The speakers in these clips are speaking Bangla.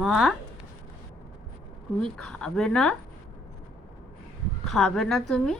মা, তুমি খাবে না? খাবে না তুমি?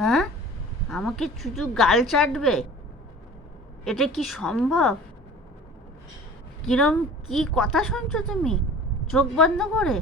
হ্যাঁ, আমাকে শুধু গাল চাটবে? এটা কি সম্ভব? কিরম কি কথা শুনছো তুমি চোখ বন্ধ করে?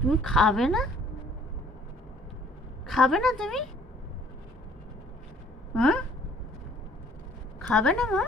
তুমি খাবে না? খাবে না তুমি? হ্যাঁ, খাবে না মা?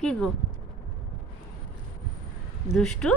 কি গো দুষ্টু,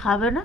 খাবে না?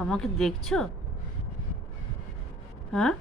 আমাকে দেখছো? হ্যাঁ,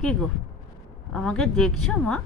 কি গো আমাকে দেখছো মা?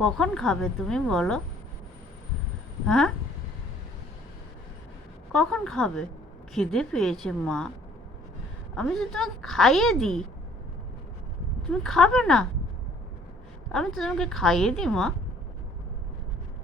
কখন খাবে তুমি বলো? হ্যাঁ, কখন খাবে? খিদে পেয়েছে মা, আমি তো তোমাকে খাইয়ে দিই, তুমি খাবে না? আমি তো তোমাকে খাইয়ে দিই মা,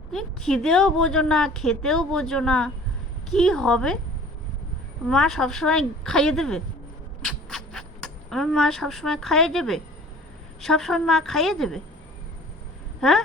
তুমি খিদেও বোঝো না, খেতেও বোঝো না, কি হবে? মা সবসময় খাইয়ে দেবে? আমার মা সবসময় খাইয়ে দেবে? সবসময় মা খাইয়ে দেবে? হ্যাঁ,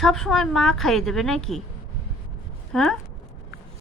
সবসময় মা খাইয়ে দেবে নাকি? হ্যাঁ,